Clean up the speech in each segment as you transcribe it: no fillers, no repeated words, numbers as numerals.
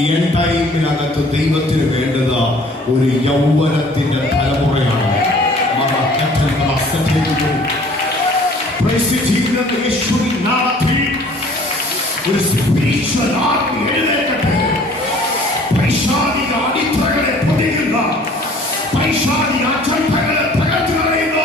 ഈ ടൈമിനകത്ത് ദൈവത്തിന് വേണ്ടത് ഒരു യൗവനത്തിന്റെ തലമുറയാണ്. ഒരു സ്പിരിച്വൽ ആർമി എഴുന്നേൽക്കട്ടെ. പൈശാചിക അടിത്തറകളെ പൊതിയുന്ന, പൈശാചിക അജണ്ടകളെ തകർത്ത് കളയുന്ന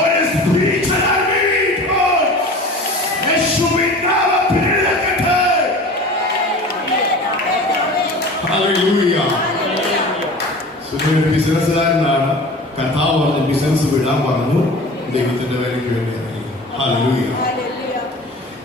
ഒരു സ്പിരിച്വൽ ആർമി യേശുവിൻ നാമത്തിൽ എഴുന്നേൽക്കട്ടെ. ഹല്ലേലൂയ. സുഖം ബിസിനസ്സുകാരനാണ്. കർത്താവ് പറഞ്ഞു ബിസിനസ് വിടാൻ പറഞ്ഞു. ദൈവത്തിന്റെ വേലയ്ക്ക് വേണ്ടി. ഹല്ലേലൂയ.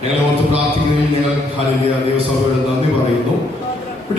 ഞങ്ങളെ ഓർത്ത് പ്രാർത്ഥിക്കുന്നതിൽ ഞങ്ങൾ ഹല്ലേലൂയ ദൈവസഭയോട് നന്ദി പറയുന്നു. ഇപ്പോൾ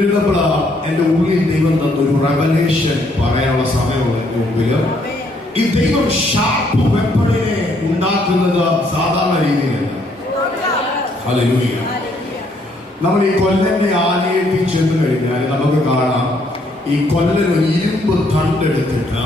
എൻ്റെ ഉള്ളിൽ ദൈവം തന്നൊരു റെവലേഷൻ പറയാനുള്ള സമയമുള്ള എൻ്റെ മുമ്പിൽ. ഈ ദൈവം ഷാർപ്പ് വെപ്പണിനെ ഉണ്ടാക്കുന്നത് സാധാരണ രീതിയിലല്ല. ഹല്ലേലൂയ. നമ്മൾ ഈ കൊല്ലന്റെ ആലയത്തിൽ ചെന്ന് കഴിഞ്ഞാൽ നമുക്ക് കാണാം, ഈ കൊല്ലൻ ഒരു ഇരുമ്പ് തണ്ടെടുത്തിട്ട്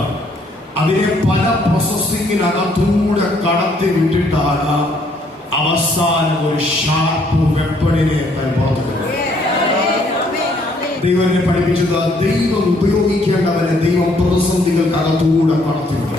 അതിനെ പല പ്രോസസ്സിങ്ങിനകത്തൂടെ കടത്തി വിട്ടിട്ടാണ് അവസാനം ഒരു ഷാർപ്പ് വെപ്പണിനെ പുറത്തു. ദൈവം എന്നെ പഠിപ്പിച്ചത്, ദൈവം ഉപയോഗിക്കേണ്ടവരെ ദൈവം പ്രതിസന്ധികൾക്കകത്തൂടെ കടത്തിവിടും.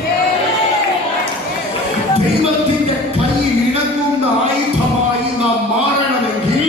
ദൈവത്തിന്റെ കൈ ഇണങ്ങുന്ന ആയുധമായി നാം മാറണമെങ്കിൽ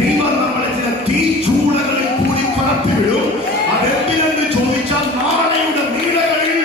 ദൈവം നമ്മളെ ചില തീച്ചൂളകളിൽ കൂടി കടത്തിവിടും. അതെന്തിനെന്ന് ചോദിച്ചാൽ നാളെയുടെ നീളകളിൽ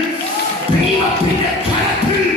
ദൈവത്തിന്റെ കരത്തിൽ,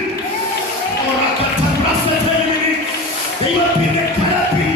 ദൈവത്തിന്റെ കരത്തിൽ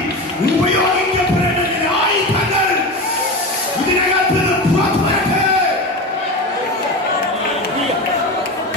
ഉപയോഗിക്കപ്പെടേണ്ട ആയുധങ്ങൾ ഇതിനകത്ത് പുറത്തു വരട്ടെ.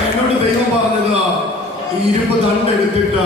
എന്നോട് ദൈവം പറഞ്ഞത്, ഈ ഇരുമ്പ് തണ്ടെടുത്തിട്ട്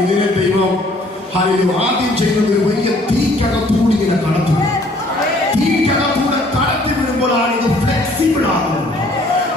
ഇതിനെ ദൈവം ആദ്യം ചെയ്യുന്നത് ഒരു വലിയ തീക്കകത്തൂടി ഇങ്ങനെ കടത്തി. തീക്കകത്തൂടെ കടത്തി വിടുമ്പോഴാണ് ഇത് ഫ്ലെക്സിബിൾ ആകുന്നത്.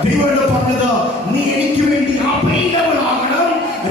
ദൈവം പറഞ്ഞത്, നീ എനിക്ക് വേണ്ടി അവൈലബിൾ ആകണം.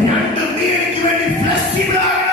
രണ്ട്, നീ എനിക്ക് വേണ്ടി ഫ്ലെക്സിബിൾ ആകണം.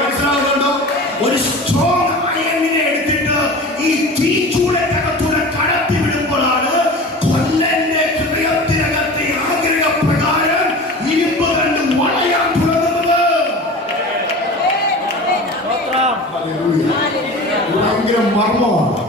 മനസ്സിലാവുന്നുണ്ടോ? ഒരു സ്ട്രോങ് അയണിനെ എടുത്തിട്ട് ഈ തീച്ചൂളക്കകത്തൂടെ കടത്തി വിടുമ്പോഴാണ് കൊല്ലന്റെ ഹൃദയത്തിനകത്തെ ആഗ്രഹപ്രകാരം ഇരുമ്പ് കണ്ട് വളയാൻ തുടങ്ങുന്നത്. ഭയങ്കര മർമ്മമാണ്.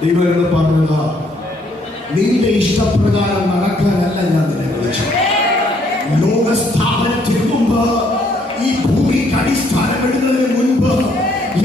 ദൈവം എന്ന് പറഞ്ഞത്, നിന്റെ ഇഷ്ടപ്രകാരം നടക്കാനല്ല ഞാൻ നിന്നെ വിളിച്ചത്. ലോകസ്ഥാപനത്തിന് മുമ്പ്, ഈ ഭൂമിക്ക് അടിസ്ഥാനപ്പെടുന്നതിന് മുൻപ്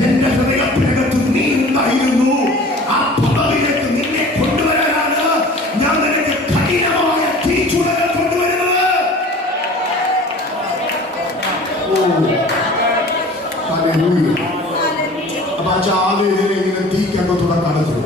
എന്റെ ഹൃദയത്തിനകത്ത് നീ ഉണ്ടായിരുന്നു. ആ പദവിയിലേക്ക് നിന്നെ കൊണ്ടുവരാനാണ് ഞാൻ നിനക്ക് കഠിനമായ തീച്ചൂളകൾ കൊണ്ടുവരുന്നത്. അപ്പൊ ആദ്യം ഇതിനെ ഇങ്ങനെ തീക്കകത്തൂടെ കടന്നു,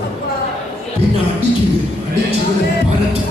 പിന്നെ അടിച്ചിങ്ങനെ പരത്തും,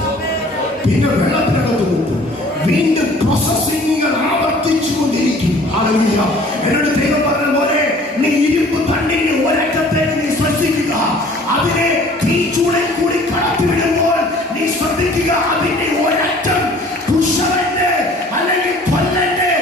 പിന്നെ വെള്ളത്തിനകത്ത് നോക്കും, വീണ്ടും പ്രോസസ്സിംഗുകൾ ആവർത്തിച്ചുകൊണ്ടിരിക്കും. ഹല്ലേലൂയ. എന്നോട് ദൈവം പറഞ്ഞ പോലെ, നീ ഇരുമ്പ് തണ്ടിന്റെ ഒരറ്റത്തേക്ക് നീ ശ്രദ്ധിക്കുക. അതിനെ തീച്ചൂളയിൽ കൂടി കടത്തിവിടുമ്പോൾ നീ ശ്രദ്ധിക്കുക, അതിന്റെ ഒരറ്റം കുശവന്റെ അല്ലെങ്കിൽ കൊല്ലന്റെ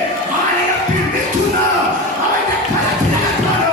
ആലയത്തിൽ നിൽക്കുന്ന അവന്റെ കരത്തിനകത്താണ്.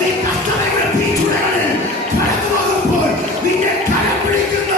നീ കഷ്ടതയുടെ തീച്ചൂളകളിൽ കടന്നു പോകുമ്പോൾ നിന്റെ കരം പിടിക്കുന്ന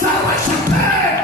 സർവശക്തൻ.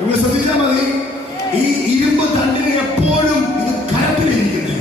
നിങ്ങൾ ശ്രദ്ധിച്ചാൽ മതി, ഈ ഇരുമ്പ് തണ്ടിന് എപ്പോഴും ഇത് കരത്തിലിരിക്കുന്നത്.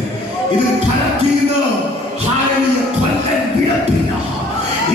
ഇത് കരത്തിന്ന് ഹാരണിയ കൊല്ലൻ വിടത്തില്ല.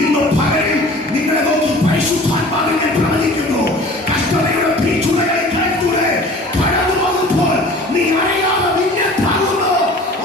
ഇന്ന് പകലിൽ നിങ്ങളെ നോക്കി പരിശുദ്ധാത്മാവിനെ പ്രവചിക്കുന്നു. കഷ്ടതയുടെ തീച്ചൂളകളിൽ കരത്തൂടെ കടന്നു പോകുമ്പോൾ നീ അറിയാതെ നിന്നെ താങ്ങുന്ന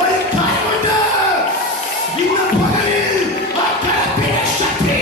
ഒരു കാര്യമുണ്ട്. ഇന്ന് പകലിൽ ആ കരത്തിന്റെ ശക്തി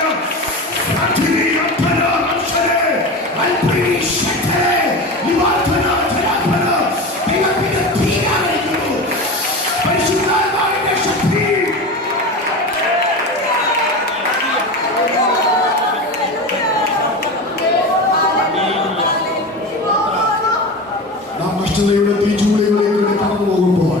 കഷ്ടതയുടെ തീച്ചൂളികളിലേക്ക് കടന്നു പോകുമ്പോൾ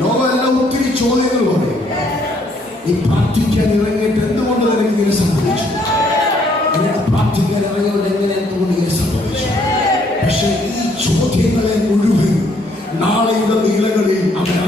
ലോകമെല്ലാം ഒത്തിരി ചോദ്യങ്ങൾ പറയും. ഈ പ്രാർത്ഥിക്കാൻ ഇറങ്ങിയിട്ട് എന്തുകൊണ്ട് നിനക്ക് ഇങ്ങനെ സംഭവിച്ചു? നാളെയുടെ നീളങ്ങളിൽ അവൻ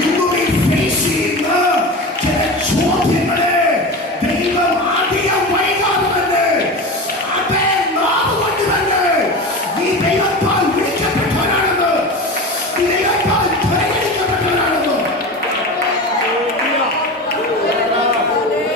ഇന്നും ഈ ഫേസ് ചെയ്യുന്ന ചില ചോദ്യങ്ങളെ ദൈവം ആദ്യം വൈകാതെ തന്നെ അതേ നാവ് കൊണ്ട് തന്നെ നീ ദൈവത്താൽ വിളിക്കപ്പെട്ടവനാണെന്ന്, നീ ദൈവത്താൽ തിരഞ്ഞെടുക്കപ്പെട്ടവനാണെന്ന്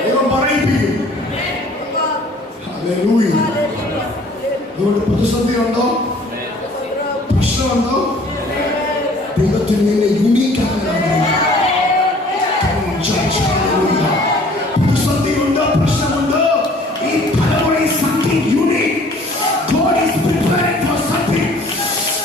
ദൈവം പറയിപ്പിക്കും. ഹല്ലേലൂയ. അതുകൊണ്ട് പ്രതിസന്ധി ഉണ്ടോ, പ്രശ്നമുണ്ടോ, ദൈവത്തിന് നിന്നെ യുണീക്കാണ്. പ്രതിസന്ധിയുണ്ടോ, പ്രശ്നമുണ്ടോ, ഈ പലവഴി something unique. God is preparing for something.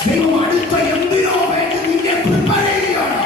ദൈവം അടുത്ത എന്തിനോ വേണ്ടി നിന്നെ പ്രിപ്പയർ ചെയ്യുകയാണ്.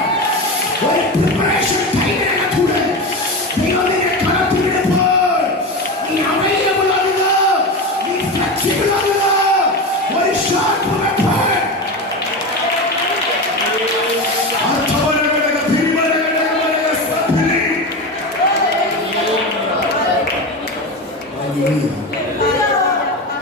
ഒരു പ്രിപ്പറേഷൻ ടൈമിനകത്തൂടെ ദൈവം നിന്നെ കടത്തിവിടുമ്പോൾ നീ അവൈലബിൾ ആകുക, നീ ഫ്ലെക്സിബിൾ ആകുക. ഒരു ഷോർട്ട്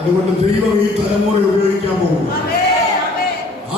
അതുകൊണ്ട് ദൈവം ഈ തലമുറ ഉപയോഗിക്കാൻ പോകും.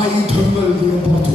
ആയുധങ്ങൾ ദൈവം പുറത്തു.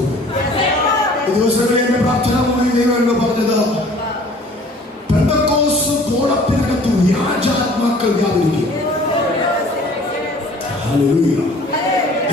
ദിവസങ്ങളിൽ എന്റെ പ്രാർത്ഥന മുറി ദൈവം എന്ന് പറഞ്ഞത് പെന്തക്കോസ്ത് കോളത്തിനകത്ത് വ്യാജാത്മാക്കൾ വ്യാപരിക്കും.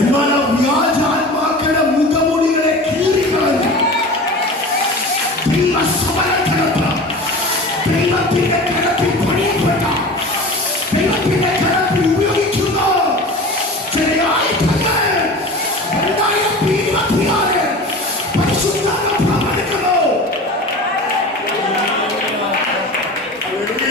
എന്നാൽ ആ വ്യാജാത്മാക്കളുടെ മുഖമൂടികളെ കീറിക്കളഞ്ഞ് ദൈവത്തിന്റെ കരത്തിൽ പണിയപ്പെട്ട, ദൈവത്തിന്റെ കരത്തിൽ ഉപയോഗിക്കുന്ന ചില ആയുധങ്ങൾ 2026 പരിശുദ്ധാത്മാവ് പ്രവർത്തിക്കുന്നു.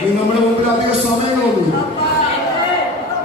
ഇനി നമ്മുടെ മുമ്പിൽ അധിക സമയങ്ങളൊന്നുമില്ല.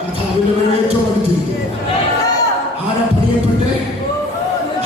കർത്താവിന്റെ വരവ് ഏറ്റവും അടുത്തിരിക്കുന്നു. ആരെ പണിയപ്പെട്ടെ,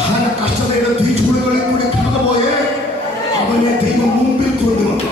ആരെ കഷ്ടതയുടെ തീച്ചൂടുകളിൽ കൂടി കടന്നുപോയെ അവനെ ദൈവം മുമ്പിൽ കൊണ്ടുവന്നു.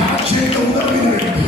രാജ്യത്തിന്റെ ഉണർവിന് വേണ്ടി,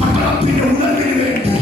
പട്ടണത്തിന്റെ ഉണർവിന് വേണ്ടി,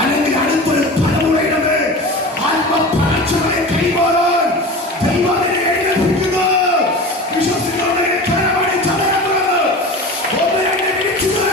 അല്ലെങ്കിൽ അടുത്തൊരു തലമുറയുടെ ആത്മപരച്ചകളെ കൈമാറാൻ ദൈവം എഴുന്നേൽപ്പിക്കുന്നു. വിശ്വസിക്കുന്നവരെ കരമണി തടയുന്നത് ഒന്നിനെ വിളിച്ചത്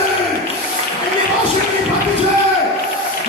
അന്യഭാഷകളിൽ പഠിച്ച്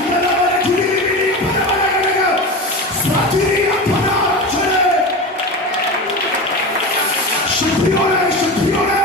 ഉന്നതമായ കുടിലിൽ പരമനകളെ സാധിരിയ പരാജയ ശക്തിയോടെ ശക്തിയോടെ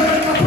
America.